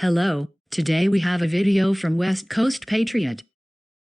Hello, today we have a video from West Coast Patriot.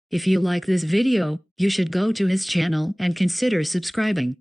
If you like this video, you should go to his channel and consider subscribing.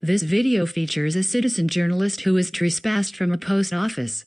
This video features a citizen journalist who is trespassed from a post office.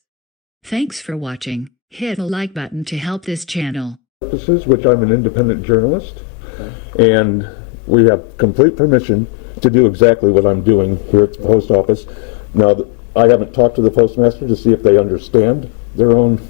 Thanks for watching. Hit the like button to help this channel. Which I'm an independent journalist, and we have complete permission to do exactly what I'm doing here at the post office. Now, I haven't talked to the postmaster to see if they understand their own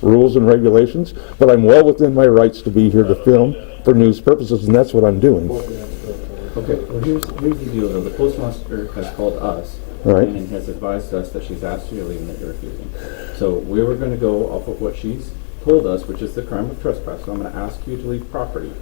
rules and regulations, but I'm well within my rights to be here to film for news purposes, and that's what I'm doing. Okay, well here's the deal though. The postmaster has called us and has advised us that she's asked you to leave and that you're refusing. So we were going to go off of what she's told us, which is the crime of trespass. So I'm going to ask you to leave property.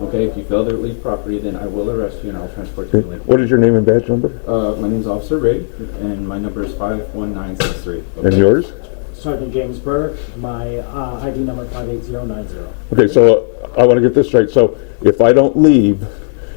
Okay, if you fail to leave property, then I will arrest you and I'll transport you to Lincoln. What is your name and badge number? My name is Officer Ray, and my number is 51963. Okay? And yours? Sergeant James Burke, my ID number 58090. Okay, so I want to get this straight. So if I don't leave,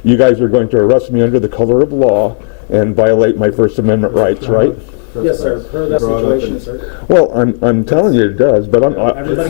you guys are going to arrest me under the color of law and violate my First Amendment rights, right? Yes, sir. Per that situation, sir. Well, I'm telling you it does, but I'm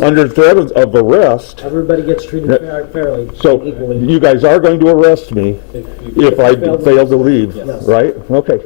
under threat of arrest. Everybody gets treated fairly. So equally. you guys are going to arrest me if I fail to leave, yes. Right? Okay.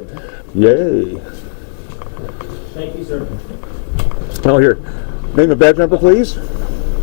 Yay. Thank you, sir. Oh, here. Name and badge number, please.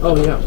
Oh yeah,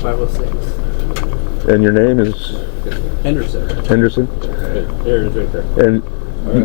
506. And your name is? Henderson. Henderson. There it is right there. And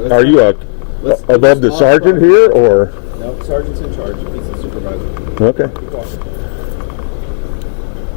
right, are you above the sergeant here, or? No, sergeant's in charge. He's the supervisor. Okay.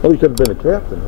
Well, you could have been a captain.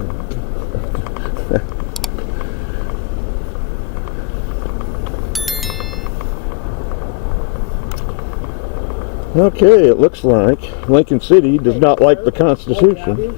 Okay, it looks like Lincoln City does not like the Constitution.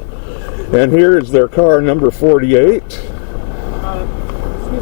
And here is their car, number 48. Excuse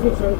me, sir.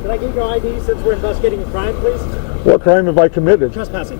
Can I get your ID since we're investigating a crime, please? What crime have I committed? Trespassing.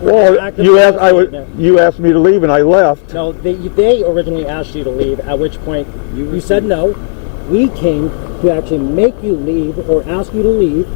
Well, you asked me to leave and I left. No, they originally asked you to leave, at which point you said no. We came to actually make you leave or ask you to leave.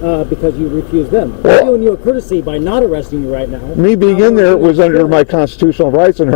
Because you refused them. We're doing you a courtesy by not arresting you right now. Me being in there was under my constitutional rights, and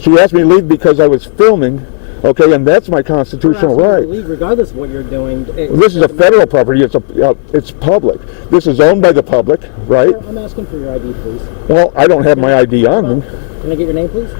she asked me to leave because I was filming, okay, and that's my constitutional right. Leave regardless of what you're doing. This is a federal property. It's public. This is owned by the public, right? I'm asking for your ID, please. Well, I don't have my ID on me. Can I get your name, please?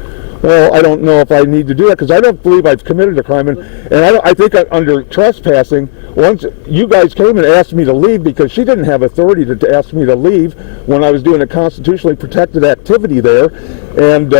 Well, I don't know if I need to do that because I don't believe I've committed a crime, and I think under trespassing, once you guys came and asked me to leave because she didn't have authority to ask me to leave when I was doing a constitutionally protected activity there, and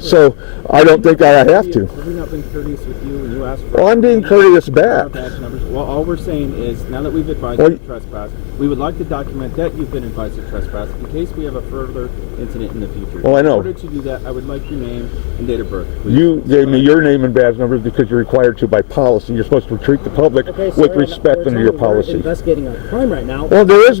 so I don't think I have to. Have we not been courteous with you when you asked for? Well, I'm being courteous back. Well, all we're saying is now that we've advised you to trespass, we would like to document that you've been advised to trespass in case we have a further incident in the future. Well, I know. In order to do that, I would like your name and date of birth, please. You gave me your name and badge numbers because you're required to by policy. You're supposed to treat the public with respect under your policy. We're investigating a crime right now. Well, there is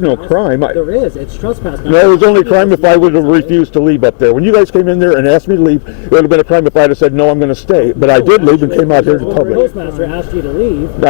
no crime. There is. It's trespass. No, it was only crime if I would have refused to leave up there. When you guys came in there and asked me to leave, it would have been a crime if I had said, no, I'm going to stay. But I did leave and came out here to the public. The postmaster asked you to leave.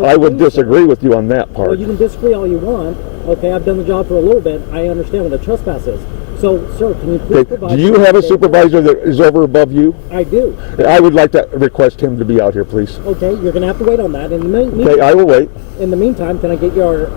I would disagree with you on that part. Well, you can disagree all you want. Okay, I've done the job for a little bit. I understand what a trespass is. So, sir, can you please provide... Do you have a supervisor that is over above you? I do. I would like to request him to be out here, please. Okay, you're going to have to wait on that. In the meantime, okay, I will wait. In the meantime, can I get your...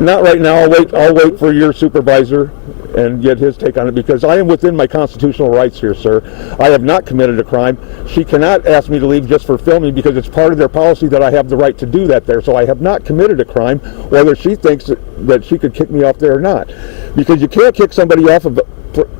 Not right now. I'll wait for your supervisor and get his take on it because I am within my constitutional rights here, sir. I have not committed a crime. She cannot ask me to leave just for filming because it's part of their policy that I have the right to do that there. So I have not committed a crime, whether she thinks that she could kick me off there or not. Because you can't kick somebody off of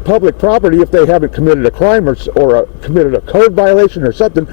public property if they haven't committed a crime or committed a code violation or something.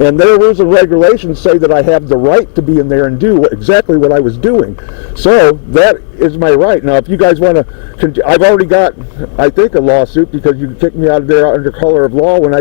And their rules and regulations say that I have the right to be in there and do exactly what I was doing. So that is my right. Now, if you guys want to, I've already got, I think, a lawsuit because you kicked me out of there under color of law when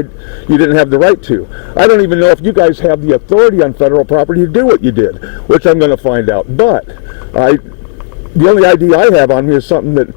you didn't have the right to. I don't even know if you guys have the authority on federal property to do what you did, which I'm going to find out. But the only ID I have on me is something that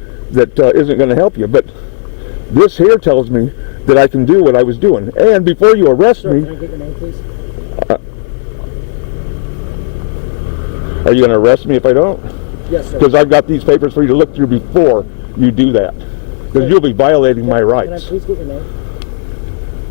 isn't going to help you. But this here tells me that I can do what I was doing. And before you arrest me... Can I get your name, please? Are you going to arrest me if I don't? Yes, sir. Because I've got these papers for you to look through before you do that. Because you'll be violating my rights. Can I please get your name?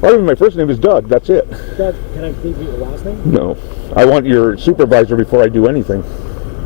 My first name is Doug. That's it. Doug, can I please get your last name? No. I want your supervisor before I do anything.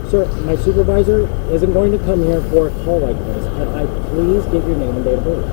Sir, my supervisor isn't going to come here for a call like this. Can I please get your name and date of birth?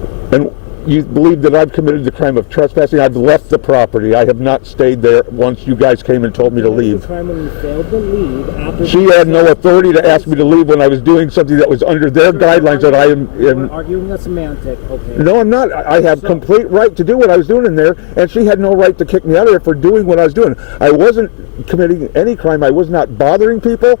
And you believe that I've committed the crime of trespassing? I've left the property. I have not stayed there once you guys came and told me to leave. The crime when you failed to leave after She had no authority to ask me to leave when I was doing something that was under their guidelines that I am in. Arguing a semantic, okay? No, I'm not. I have complete right to do what I was doing in there, and she had no right to kick me out of there for doing what I was doing. I wasn't committing any crime. I was not bothering people.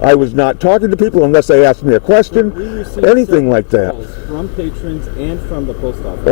I was not talking to people unless they asked me a question, anything like that. From patrons and from the post office.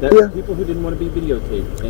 That people who didn't want to be videotaped,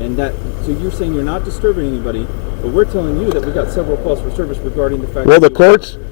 and that, so you're saying you're not disturbing anybody, but we're telling you that we got several calls for service regarding the fact well, that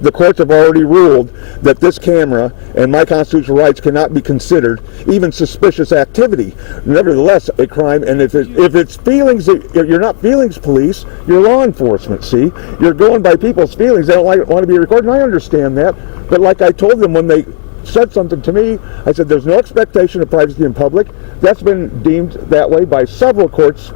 the courts have already ruled that this camera and my constitutional rights cannot be considered even suspicious activity. Nevertheless, a crime, and if it's feelings, you're not feelings police, you're law enforcement, see? You're going by people's feelings. They don't want to be recorded, and I understand that, but like I told them when they said something to me, I said there's no expectation of privacy in public. That's been deemed that way by several courts,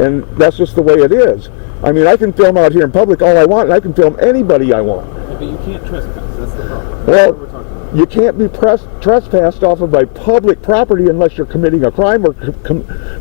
and that's just the way it is. I mean, I can film out here in public all I want, and I can film anybody I want. But you can't trespass. That's the problem. Well, you can't be trespassed off of my public property unless you're committing a crime or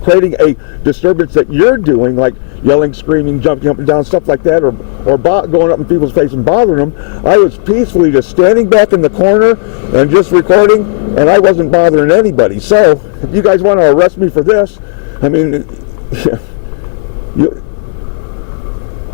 creating a disturbance that you're doing, like yelling, screaming, jumping up and down, stuff like that, or going up in people's face and bothering them. I was peacefully just standing back in the corner and just recording, and I wasn't bothering anybody. So, if you guys want to arrest me for this, I mean,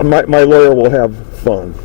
my lawyer will have fun.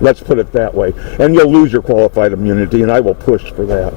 Let's put it that way. And you'll lose your qualified immunity, and I will push for that.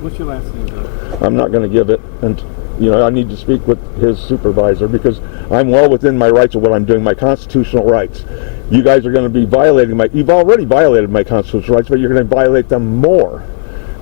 What's your last name, Doug? I'm not going to give it, and I need to speak with his supervisor because I'm well within my rights of what I'm doing, my constitutional rights. You guys are going to be violating you've already violated my constitutional rights, but you're going to violate them more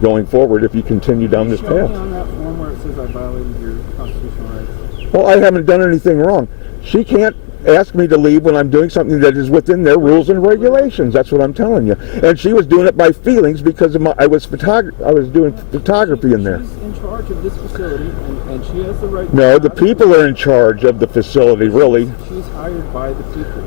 going forward if you continue down this path. Show me on that form where it says I violated your constitutional rights. Well, I haven't done anything wrong. She can't ask me to leave when I'm doing something that is within their rules and regulations. That's what I'm telling you. And she was doing it by feelings because of I was doing photography in there. She's in charge of this facility, and she has the right. No, the people are in charge of the facility, really. She's hired by the people.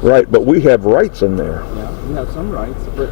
Right, but we have rights in there. Yeah, we have some rights, but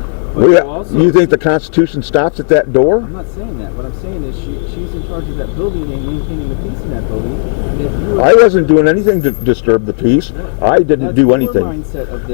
you think the Constitution stops at that door? I'm not saying that. What I'm saying is she's in charge of that building and maintaining the peace in that building. And if you I wasn't doing anything to disturb the peace. I didn't do anything.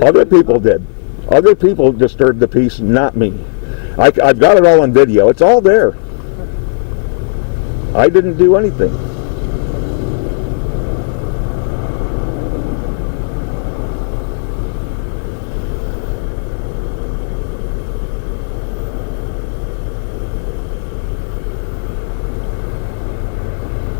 Other people did. Other people disturbed the peace, not me. I've got it all on video. It's all there. I didn't do anything.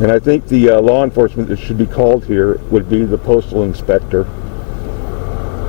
And I think the law enforcement that should be called here would be the postal inspector.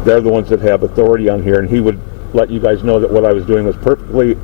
They're the ones that have authority on here, and he would let you guys know that what I was doing was perfectly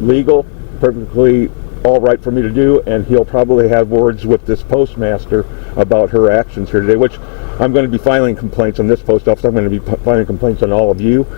legal, perfectly all right for me to do, and he'll probably have words with this postmaster about her actions here today, which I'm going to be filing complaints on this post office. I'm going to be filing complaints on all of you,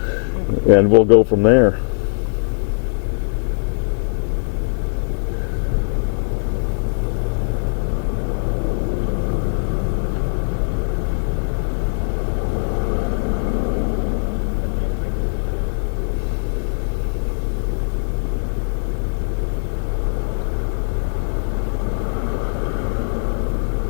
and we'll go from there.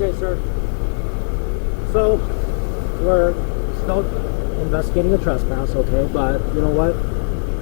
Okay, sir. So, we're still investigating the trespass, okay? But you know what?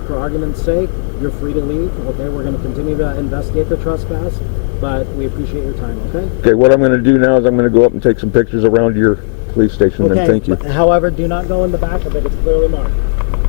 For argument's sake, you're free to leave, okay? We're going to continue to investigate the trespass, but we appreciate your time, okay? Okay, what I'm going to do now is I'm going to go up and take some pictures around your police station, okay, and thank you. However, do not go in the back of it. It's clearly marked.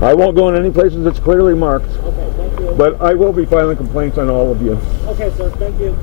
I won't go in any places that's clearly marked. Okay, thank you. But I will be filing complaints on all of you. Okay, sir. Thank you.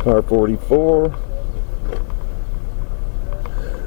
Car 44.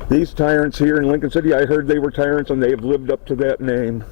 These tyrants here in Lincoln City, I heard they were tyrants and they have lived up to that name.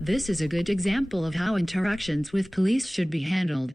This is a good example of how interactions with police should be handled.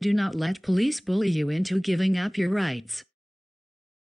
Do not let police bully you into giving up your rights.